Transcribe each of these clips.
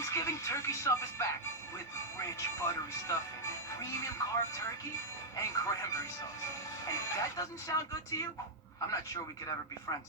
Thanksgiving turkey stuff is back with rich, buttery stuffing, premium carved turkey, and cranberry sauce. And if that doesn't sound good to you, I'm not sure we could ever be friends.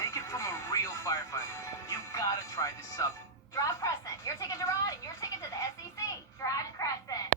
Take it from a real firefighter. You gotta try this sub. Drive Crescent. Your ticket to ride and your ticket to the SEC. Drive Crescent.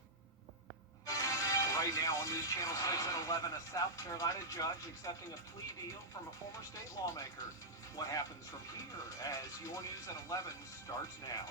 Right now on News Channel 6 at 11, a South Carolina judge accepting a plea deal from a former state lawmaker. What happens from here as your News at 11 starts now.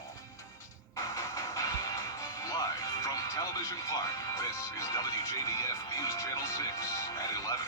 Live from Television Park, this is WJBF News Channel 6 at 11.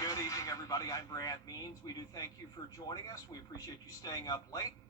Good evening, everybody. I'm Brad Means. We do thank you for joining us. We appreciate you staying up late.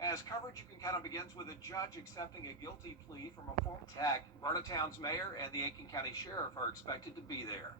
As coverage you can count on begins with a judge accepting a guilty plea from a former attack. Barnetown's mayor and the Aiken County Sheriff are expected to be there.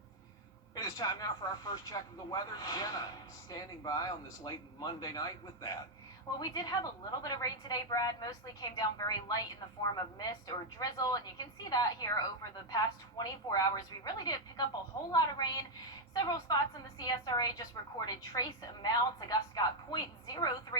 It is time now for our first check of the weather. Jenna standing by on this late Monday night with that. Well, we did have a little bit of rain today, Brad. Mostly came down very light in the form of mist or drizzle, and you can see that here over the past 24 hours. We really didn't pick up a whole lot of rain. Several spots in the CSRA just recorded trace amounts. Augusta got 0.03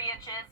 inches.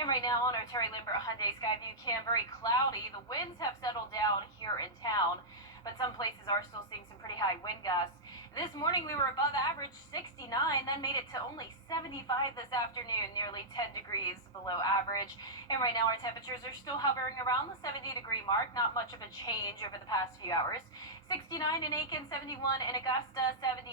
And right now on our Terry Lambert Hyundai Skyview cam, very cloudy. The winds have settled down here in town, but some places are still seeing some pretty high wind gusts. This morning we were above average, 69, then made it to only 75 this afternoon, nearly 10 degrees below average. And right now our temperatures are still hovering around the 70-degree mark, not much of a change over the past few hours. 69 in Aiken, 71 in Augusta, 70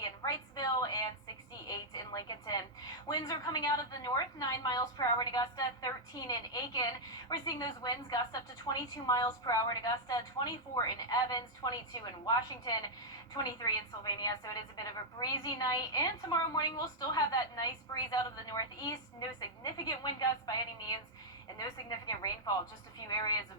in Wrightsville, and 68 in Lincolnton. Winds are coming out of the north, 9 miles per hour in Augusta, 13 in Aiken. We're seeing those winds gust up to 22 miles per hour in Augusta, 24 in Evans, 22 in Washington, 23 in Sylvania, so it is a bit of a breezy night. And tomorrow morning we'll still have that nice breeze out of the northeast. No significant wind gusts by any means, and no significant rainfall, just a few areas of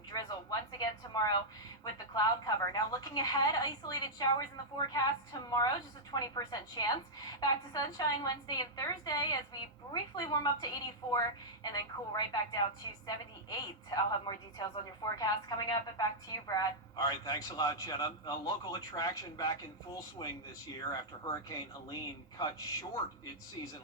drizzle once again tomorrow with the cloud cover. Now looking ahead, isolated showers in the forecast tomorrow, just a 20% chance. Back to sunshine Wednesday and Thursday as we briefly warm up to 84 and then cool right back down to 78. I'll have more details on your forecast coming up, but back to you, Brad. All right, thanks a lot, Jenna. A local attraction back in full swing this year after Hurricane Helene cut short its season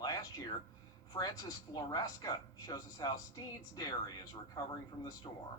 last year. Francis Floresca shows us how Steed's Dairy is recovering from the storm.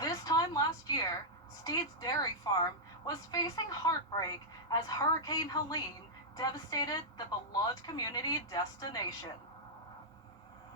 This time last year, Steed's Dairy Farm was facing heartbreak as Hurricane Helene devastated the beloved community destination.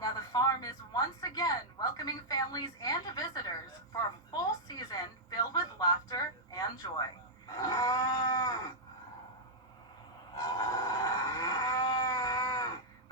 Now the farm is once again welcoming families and visitors for a full season filled with laughter and joy.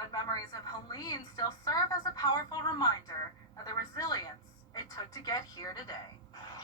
But memories of Helene still serve as a powerful reminder of the resilience it took to get here today.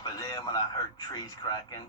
But then when I heard trees cracking,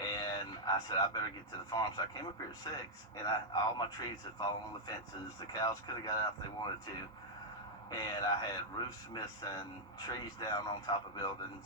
and I said, I better get to the farm. So I came up here at 6, and all my trees had fallen on the fences. The cows could have got out if they wanted to. And I had roofs missing, trees down on top of buildings.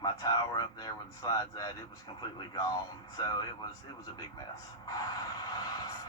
My tower up there where the slide's at, it was completely gone. So it was a big mess.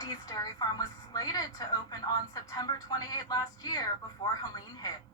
Steed's Dairy Farm was slated to open on September 28 last year before Helene hit.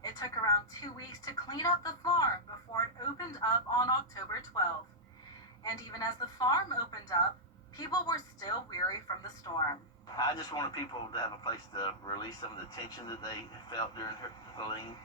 It took around 2 weeks to clean up the farm before it opened up on October 12. And even as the farm opened up, people were still weary from the storm. I just wanted people to have a place to release some of the tension that they felt during Helene.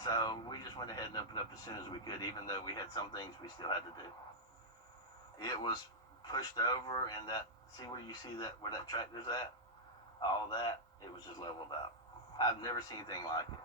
So we just went ahead and opened up as soon as we could, even though we had some things we still had to do. It was pushed over, and see where you see that, where that tractor's at? All that, it was just leveled out. I've never seen anything like it.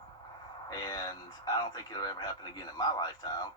And I don't think it'll ever happen again in my lifetime.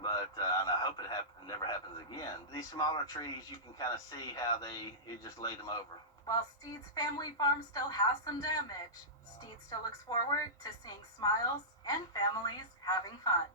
But and I hope it never happens again. These smaller trees, you can kind of see how it just laid them over. While Steed's family farm still has some damage, Steed still looks forward to seeing smiles and families having fun.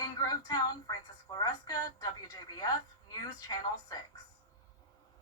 In Grovetown, Francis Floresca, WJBF News Channel 6.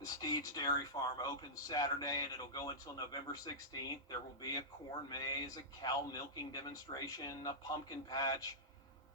The Steed's Dairy Farm opens Saturday, and it'll go until November 16th. There will be a corn maze, a cow milking demonstration, a pumpkin patch,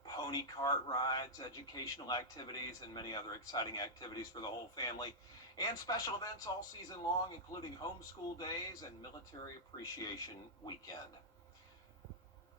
pony cart rides, educational activities, and many other exciting activities for the whole family. And special events all season long, including homeschool days and military appreciation weekend.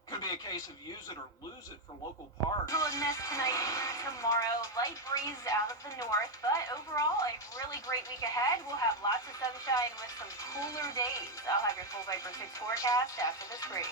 Could be a case of use it or lose it for local parks. Drizzle and mist tonight through tomorrow. Light breeze out of the north, but overall a really great week ahead. We'll have lots of sunshine with some cooler days. I'll have your full vibration Number 6 forecast after this break.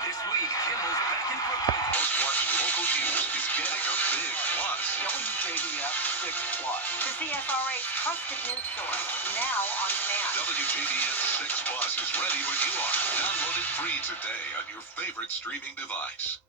This week, Kimmel's back in Brooklyn. Most watched local news is getting a big plus. WJBF 6 Plus. The CSRA's trusted news source, now on demand. WJBF 6 Plus is ready when you are. Download it free today on your favorite streaming device.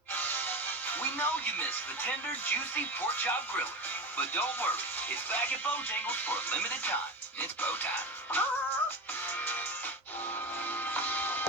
We know you missed the tender, juicy pork chop griller. But don't worry, it's back at Bojangles for a limited time. It's bow time.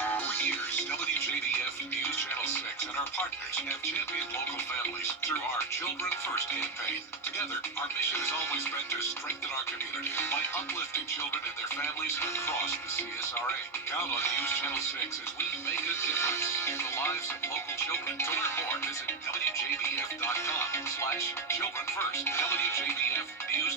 For years, WJBF News Channel 6 and our partners have championed local families through our Children First campaign. Together, our mission has always been to strengthen our community by uplifting children and their families across the CSRA. Count on News Channel 6 as we make a difference in the lives of local children. To learn more, visit WJBF.com/Children First. WJBF News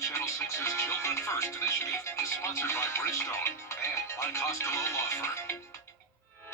Channel 6's Children First initiative is sponsored by Bridgestone and by Costello Law Firm.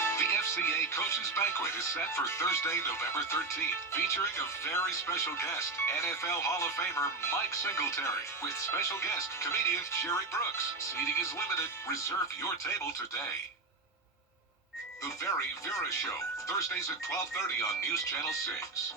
The FCA Coaches Banquet is set for Thursday, November 13th, featuring a very special guest, NFL Hall of Famer Mike Singletary, with special guest comedian Jerry Brooks. Seating is limited. Reserve your table today. The Very Vera Show, Thursdays at 12:30 on News Channel 6.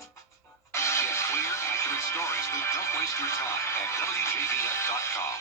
Get clear, accurate stories that don't waste your time at WJBF.com.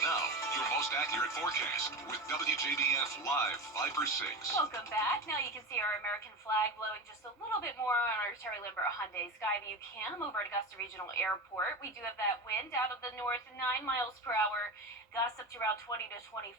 Now, your most accurate forecast with WJBF Live Viper 6. Welcome back. Now you can see our American flag blowing just a little bit more on our Terry Limbert Hyundai Skyview cam over at Augusta Regional Airport. We do have that wind out of the north, 9 miles per hour. Gusts up to around 20 to 25.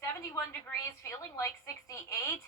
71 degrees, feeling like 68.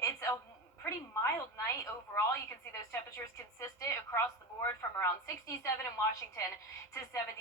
It's a pretty mild night overall. You can see those temperatures consistent across the board from around 67 in Washington to 72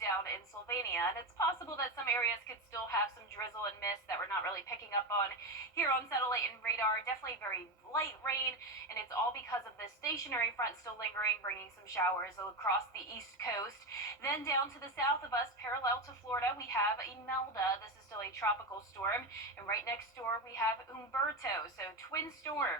down in Sylvania. And it's possible that some areas could still have some drizzle and mist that we're not really picking up on here on satellite and radar. Definitely very light rain, and it's all because of the stationary front still lingering, bringing some showers across the east coast. Then down to the south of us, parallel to Florida, we have Imelda. This is still a tropical storm, and right next door we have Umberto, so twin storms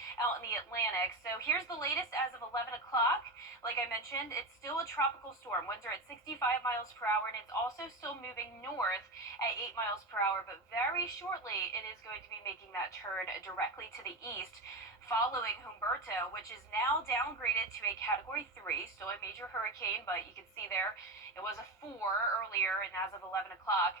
out in the Atlantic. So here's the latest as of 11 o'clock. Like I mentioned, it's still a tropical storm. Winds are at 65 miles per hour, and it's also still moving north at 8 miles per hour, but very shortly it is going to be making that turn directly to the east, following Humberto, which is now downgraded to a Category 3, still a major hurricane, but you can see there it was a 4 earlier, and as of 11 o'clock,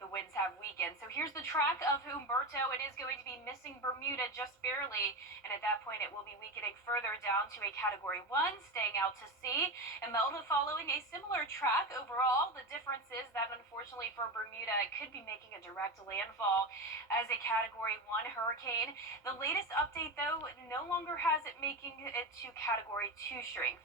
the winds have weakened. So here's the track of Humberto. It is going to be missing Bermuda just barely, and at that point it will be weakening further down to a Category 1, staying out to sea. Imelda following a similar track overall. The difference is that unfortunately for Bermuda, it could be making a direct landfall as a Category 1 hurricane. The latest update, though, no longer has it making it to Category 2 strength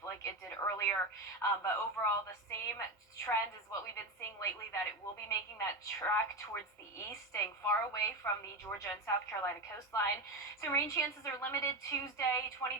like it did earlier, but overall the same trend is what we've been seeing lately, that it will be making that track towards the east, staying far away from the Georgia and South Carolina coastline. So rain chances are limited Tuesday, 20%,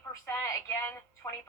again 20%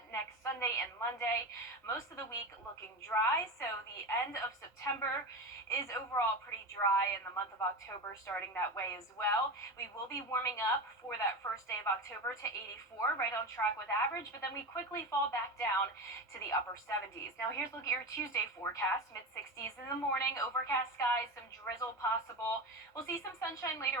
next Sunday and Monday. Most of the week looking dry, so the end of September is overall pretty dry, and the month of October starting that way as well. We will be warming up for that first day of October to 84, right on track with average, but then we quickly fall back down to the upper 70s. Now here's a look at your Tuesday forecast. Mid-60s in the morning, overcast skies, some drizzle possible. We'll see some sunshine later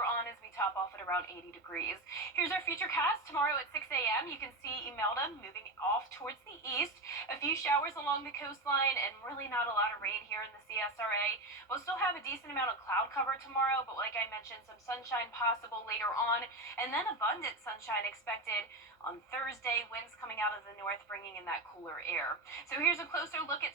on as we top off at around 80 degrees. Here's our future cast. Tomorrow at 6 a.m. you can see Imelda moving off towards the east. A few showers along the coastline, and really not a lot of rain here in the CSRA. We'll still have a decent amount of cloud cover tomorrow, but like I mentioned, some sunshine possible later on, and then abundant sunshine expected on Thursday. Winds coming out of the north, bringing in that cooler air. So here's a closer look at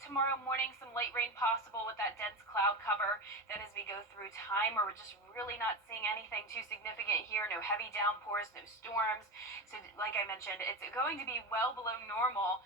tomorrow morning. Some light rain possible with that dense cloud cover. Then as we go through time, we're just really not seeing anything too significant here. No heavy downpours, no storms. So like I mentioned, it's going to be well below normal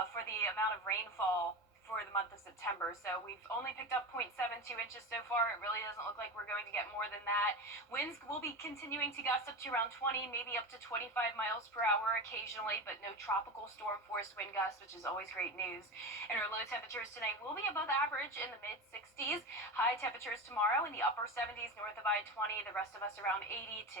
for the amount of rainfall for the month of September. So we've only picked up 0.72 inches so far. It really doesn't look like we're going to get more than that. Winds will be continuing to gust up to around 20, maybe up to 25 miles per hour occasionally, but no tropical storm force wind gusts, which is always great news. And our low temperatures tonight will be above average in the mid-60s. High High temperatures tomorrow in the upper 70s north of I-20. The rest of us around 80 to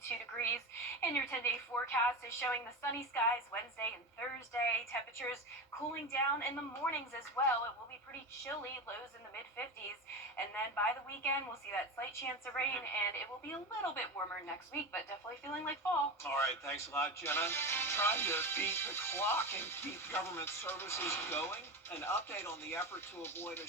82 degrees. And your 10-day forecast is showing the sunny skies Wednesday and Thursday. Temperatures cooling down in the mornings as well. It will be pretty chilly, lows in the mid-50s. And then by the weekend, we'll see that slight chance of rain, and it will be a little bit warmer next week, but definitely feeling like fall. All right, thanks a lot, Jenna. Trying to beat the clock and keep government services going. An update on the effort to avoid a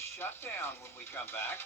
shutdown when we come back.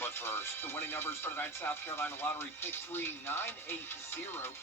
But first, the winning numbers for tonight's South Carolina Lottery: pick 3, 980,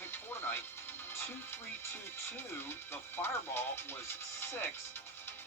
pick 4 tonight, 2322. The Fireball was 6.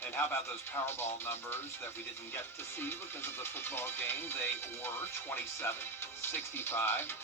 And how about those Powerball numbers that we didn't get to see because of the football game? They were 27, 65,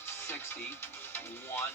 60, 1,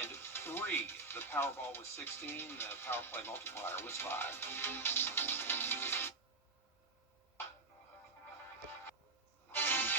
and 3. The Powerball was 16. The Power Play multiplier was 5.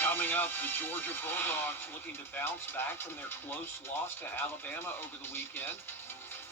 Coming up, the Georgia Bulldogs looking to bounce back from their close loss to Alabama over the weekend.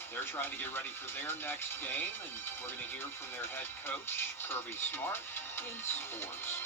They're trying to get ready for their next game, and we're going to hear from their head coach, Kirby Smart, in sports.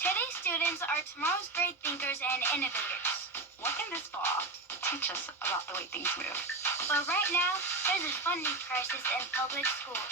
Today's students are tomorrow's great thinkers and innovators. What can this law teach us about the way things move? But right now, there's a funding crisis in public schools.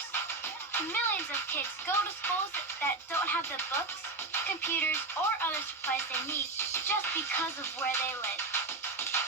Millions of kids go to schools that don't have the books, computers, or other supplies they need just because of where they live.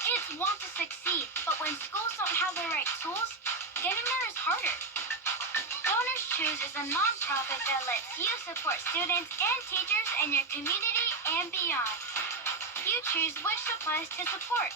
Kids want to succeed, but when schools don't have the right tools, getting there is harder. Donors Choose is a nonprofit that lets you support students and teachers in your community and beyond. You choose which supplies to support.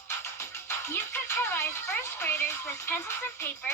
You could provide first graders with pencils and paper,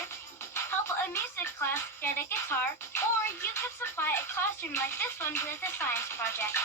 help a music class get a guitar, or you could supply a classroom like this one with a science project.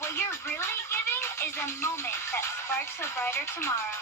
What you're really giving is a moment that sparks a brighter tomorrow.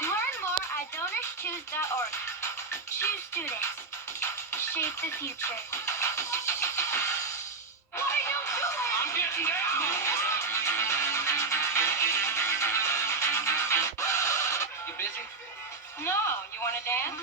Learn more at DonorsChoose.org. Choose students. Shape the future. What are you doing? I'm getting down. You busy? No, you want to dance?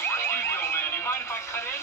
Excuse me, old man. You mind if I cut in?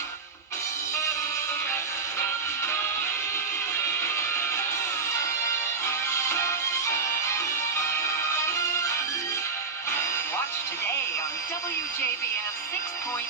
Watch today on WJBF 6.3.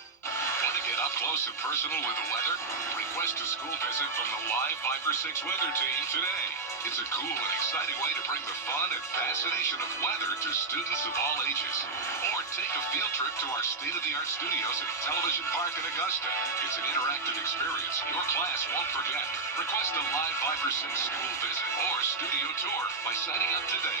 Want to get up close and personal with the weather? Request a school visit from the live Viper 6 weather team today. It's a cool and exciting way to bring the fun and fascination of weather to students of all ages. Or take a field trip to our state-of-the-art studios at Television Park in Augusta. It's an interactive experience your class won't forget. Request a live Viper 6 school visit or studio tour by signing up today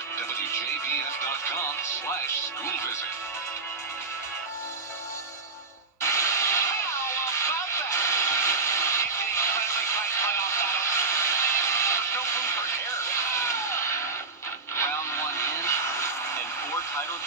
at WJBF.com/school visit.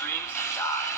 Dreams die.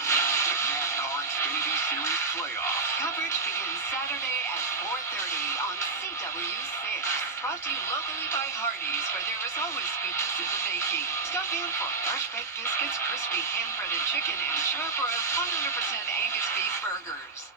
NASCAR Xfinity Series Playoff. Coverage begins Saturday at 4:30 on CW6. Brought to you locally by Hardee's, where there is always goodness in the making. Stop in for fresh baked biscuits, crispy hand-breaded chicken, and sharp-broiled 100% Angus beef burgers.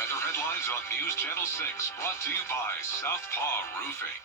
Weather headlines on News Channel 6, brought to you by Southpaw Roofing.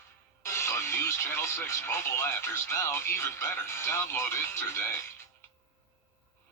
The News Channel 6 mobile app is now even better. Download it today.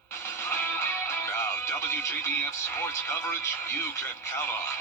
Now, WJBF sports coverage you can count on.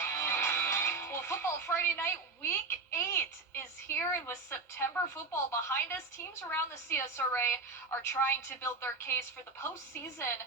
Well, Football Friday night, Week 8 is here, and with September football behind us, teams around the CSRA are trying to build their case for the postseason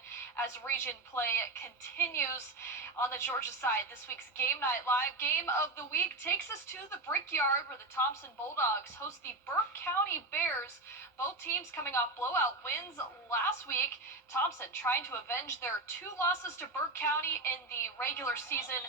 as region play continues. On the Georgia side, this week's Game Night Live game of the week takes us to the Brickyard, where the Thompson Bulldogs host the Burke County Bears. Both teams coming off blowout wins last week. Thompson trying to avenge their 2 losses to Burke County in the regular season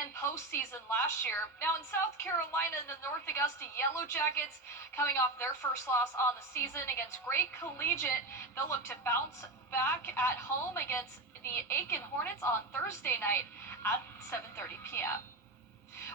and postseason last year. Now in South Carolina, the North Augusta Yellow Jackets coming off their first loss on the season against Great Collegiate. They'll look to bounce back at home against the Aiken Hornets on Thursday night. at 7:30 p.m.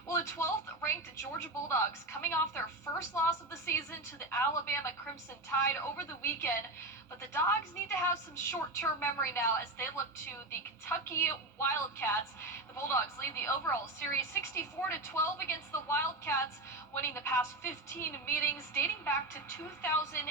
Well, the 12th ranked Georgia Bulldogs coming off their first loss of the season to the Alabama Crimson Tide over the weekend. But the Dogs need to have some short-term memory now as they look to the Kentucky Wildcats. The Bulldogs lead the overall series 64-12 against the Wildcats, winning the past 15 meetings dating back to 2010.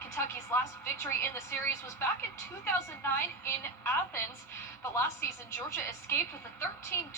Kentucky's last victory in the series was back in 2009 in Athens. But last season, Georgia escaped with a 13-12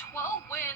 win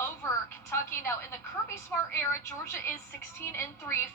over Kentucky. Now, in the Kirby Smart era, Georgia is 16-3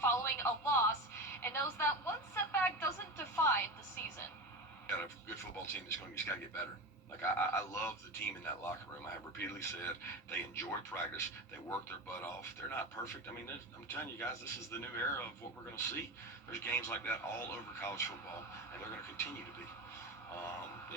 following a loss and knows that one setback doesn't define the season. Got a good football team that's just got to get better. Like, I love the team in that locker room. I have repeatedly said they enjoy practice. They work their butt off. They're not perfect. I mean, I'm telling you guys, this is the new era of what we're going to see. There's games like that all over college football, and they're going to continue to be.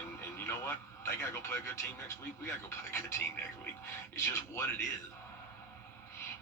And you know what? They got to go play a good team next week. We got to go play a good team next week. It's just what it is.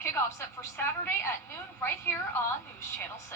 Kickoff set for Saturday at noon right here on News Channel 6.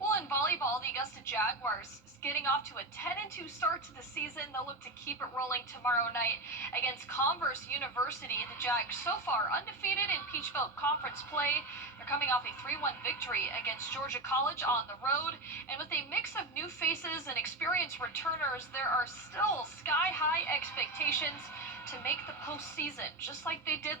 Well, in volleyball, the Augusta Jaguars getting off to a 10-2 start to the season. They'll look to keep it rolling tomorrow night against Converse University. The Jags so far undefeated in Peach Belt Conference play. They're coming off a 3-1 victory against Georgia College on the road. And with a mix of new faces and experienced returners, there are still sky-high expectations to make the postseason, just like they did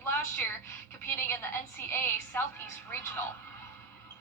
last year, competing in the NCAA Southeast Regional.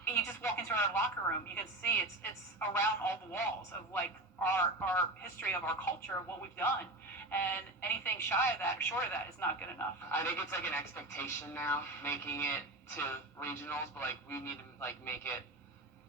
You just walk into our locker room, you can see it's around all the walls of like our history of our culture, of what we've done, and anything shy of that, short of that, is not good enough. I think it's like an expectation now, making it to regionals, but like we need to like make it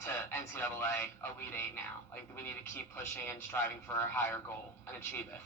to NCAA Elite 8 now. Like we need to keep pushing and striving for a higher goal and achieve it.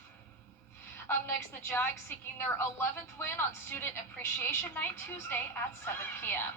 Up next, the Jags seeking their 11th win on Student Appreciation Night Tuesday at 7 p.m.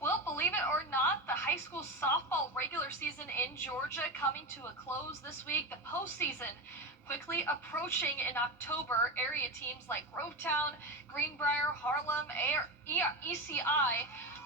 Well, believe it or not, the high school softball regular season in Georgia coming to a close this week. The postseason quickly approaching in October. Area teams like Grovetown, Greenbrier, Harlem, ECI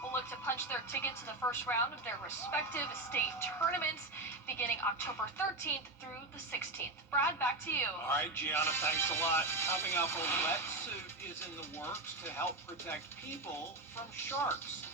will look to punch their ticket to the first round of their respective state tournaments beginning October 13th through the 16th. Brad, back to you. All right, Gianna, thanks a lot. Coming up, a wetsuit is in the works to help protect people from sharks.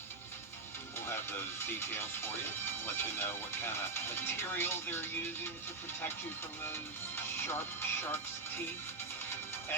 We'll have those details for you. Let you know what kind of material they're using to protect you from those shark's teeth.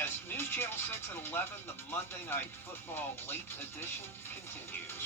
As News Channel 6 at 11, the Monday Night Football Late Edition continues.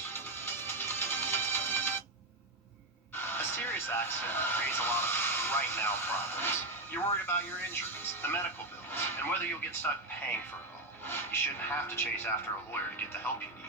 A serious accident creates a lot of right now problems. You're worried about your injuries, the medical bills, and whether you'll get stuck paying for it all. You shouldn't have to chase after a lawyer to get the help you need.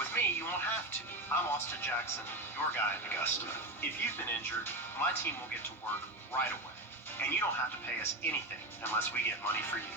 With me, you won't have to. I'm Austin Jackson, your guy in Augusta. If you've been injured, my team will get to work right away. And you don't have to pay us anything unless we get money for you.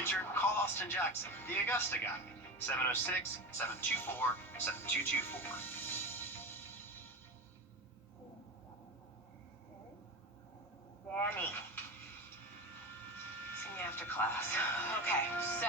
Injured? Call Austin Jackson, the Augusta guy. 706-724-7224. Danny. See me after class. Okay, so,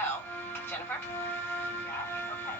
Jennifer? Yeah, okay.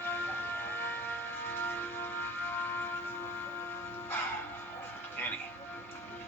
Danny,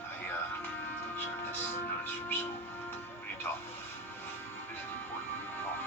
I sent this notice from school. What are you talking about? This is important. Call.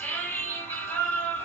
Danny, wake up!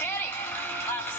Danny! Claps.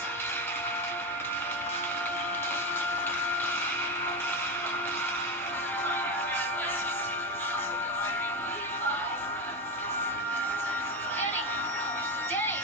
Danny!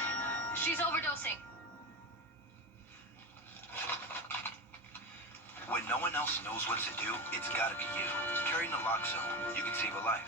She's overdosing. When no one else knows what to do, it's gotta be you. Carrying the Lock Zone, you can save a life.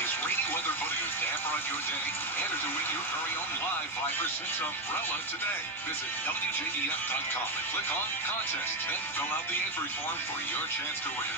Is rainy weather putting a damper on your day? Enter to win your very own live Viper 6 umbrella today. Visit WJBF.com and click on Contests. Then fill out the entry form for your chance to win.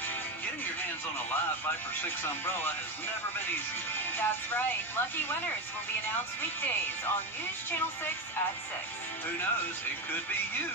Getting your hands on a live Viper 6 umbrella has never been easier. That's right. Lucky winners will be announced weekdays on News Channel 6 at 6. Who knows? It could be you.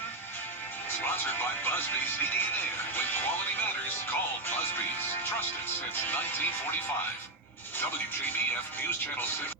Sponsored by Busby's Heating and Air. When quality matters, call Busby's. Trusted since 1945. WJBF News Channel 6.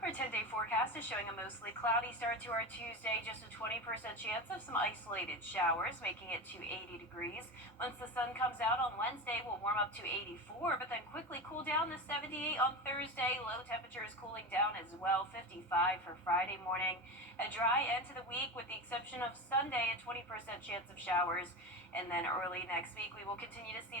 Our 10-day forecast is showing a mostly cloudy start to our Tuesday, just a 20% chance of some isolated showers, making it to 80 degrees. Once the sun comes out on Wednesday, we'll warm up to 84, but then quickly cool down to 78 on Thursday. Low temperatures cooling down as well, 55 for Friday morning. A dry end to the week with the exception of Sunday, a 20% chance of showers. And then early next week, we will continue to see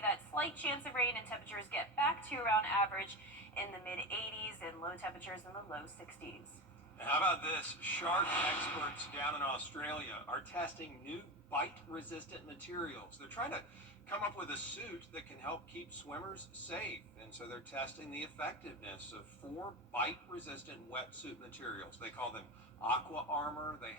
that slight chance of rain and temperatures get back to around average in the mid-80s and low temperatures in the low 60s. How about this? Shark experts down in Australia are testing new bite-resistant materials. They're trying to come up with a suit that can help keep swimmers safe. And so they're testing the effectiveness of 4 bite-resistant wetsuit materials. They call them Aqua Armor, they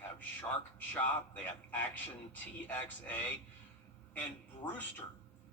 have Shark Shop, they have Action TXA, and Brewster.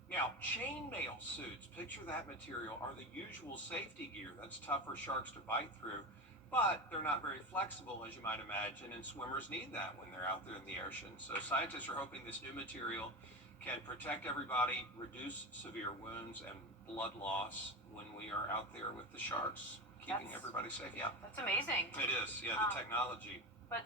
Now, chainmail suits, picture that material, are the usual safety gear that's tough for sharks to bite through, but they're not very flexible, as you might imagine, and swimmers need that when they're out there in the ocean. So scientists are hoping this new material can protect everybody, reduce severe wounds and blood loss when we are out there with the sharks, keeping everybody safe. Yeah. That's amazing. It is, yeah, the technology. But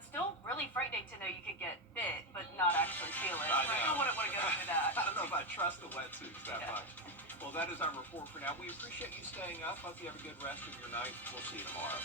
still really frightening to know you could get bit, but not actually feel it. I know. I don't want to go through that. I don't know if I trust the wetsuits that much. Well, that is our report for now. We appreciate you staying up. Hope you have a good rest of your night. We'll see you tomorrow.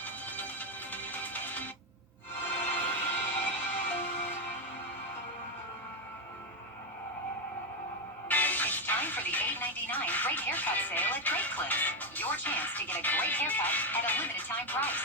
It's time for the $8.99 Great Haircut Sale at Great Clips. Your chance to get a great haircut at a limited time price.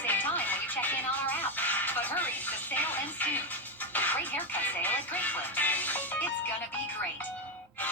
Save time when you check in on our app. But hurry, the sale ends soon. The Great Haircut Sale at Great Clips. It's gonna be great.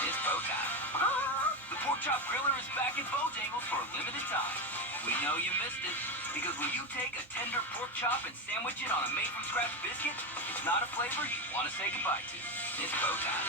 It's bow time. The Pork Chop Griller is back at Bojangles for a limited time. We know you missed it, because when you take a tender pork chop and sandwich it on a made-from-scratch biscuit, it's not a flavor you want to say goodbye to. It's bow time.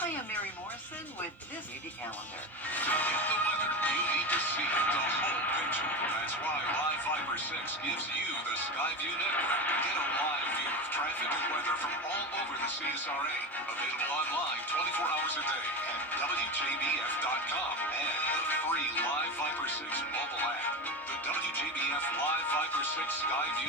I am Mary Morrison with this beauty calendar. To get the weather, you need to see the whole picture. That's why Live Fiber 6 gives you the Skyview network. Get a live view of traffic and weather from all over the CSRA. Available online 24 hours a day at WJBF.com and the free Live Fiber 6 mobile app. The WJBF Live Fiber 6 Skyview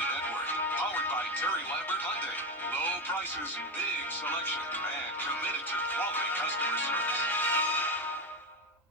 network. Powered by Terry Lambert Hyundai. Low prices, big selection, and committed to quality customer service.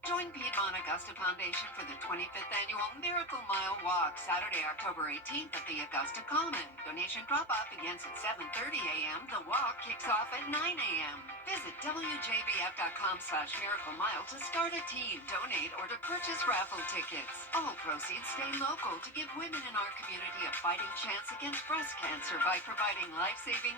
Join Piedmont Augusta Foundation for the 25th Annual Miracle Mile Walk, Saturday, October 18th at the Augusta Common. Donation drop-off begins at 7:30 a.m. The walk kicks off at 9 a.m. Visit WJBF.com/Miracle Mile to start a team, donate, or to purchase raffle tickets. All proceeds stay local to give women in our community a fighting chance against breast cancer by providing life-saving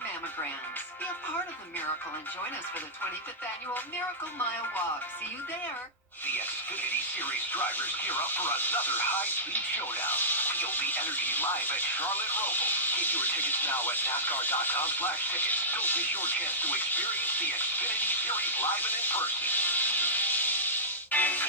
mammograms. Be a part of the miracle and join us for the 25th Annual Miracle Mile Walk. See you there. The Xfinity Series drivers gear up for another high-speed showdown. Feel the energy live at Charlotte Roval. Get your tickets now at NASCAR.com/tickets. Don't miss your chance to experience the Xfinity Series live and in person.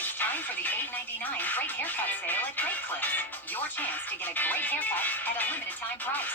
It's time for the $8.99 Great Haircut Sale at Great Clips. Your chance to get a great haircut at a limited time price.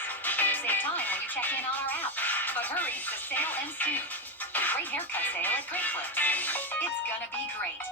Save time when you check in on our app. But hurry, the sale ends soon. The Great Haircut Sale at Great Clips. It's gonna be great.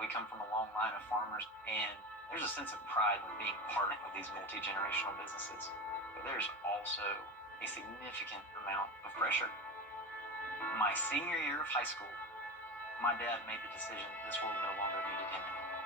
We come from a long line of farmers, and there's a sense of pride in being part of these multi-generational businesses. But there's also a significant amount of pressure. My senior year of high school, my dad made the decision this world no longer needed him anymore.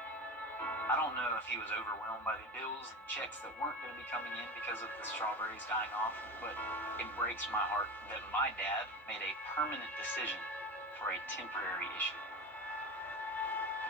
I don't know if he was overwhelmed by the bills and checks that weren't going to be coming in because of the strawberries dying off, but it breaks my heart that my dad made a permanent decision for a temporary issue.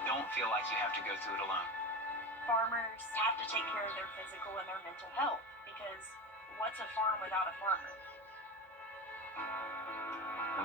Don't feel like you have to go through it alone. Farmers have to take care of their physical and their mental health, because what's a farm without a farmer?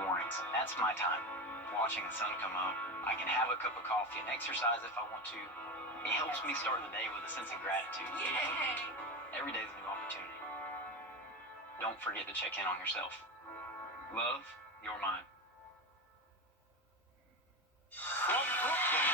Mornings, that's my time. Watching the sun come up, I can have a cup of coffee and exercise if I want to. It helps me start the day with a sense of gratitude. Yay! Every day is a new opportunity. Don't forget to check in on yourself. Love, your mind. From Brooklyn,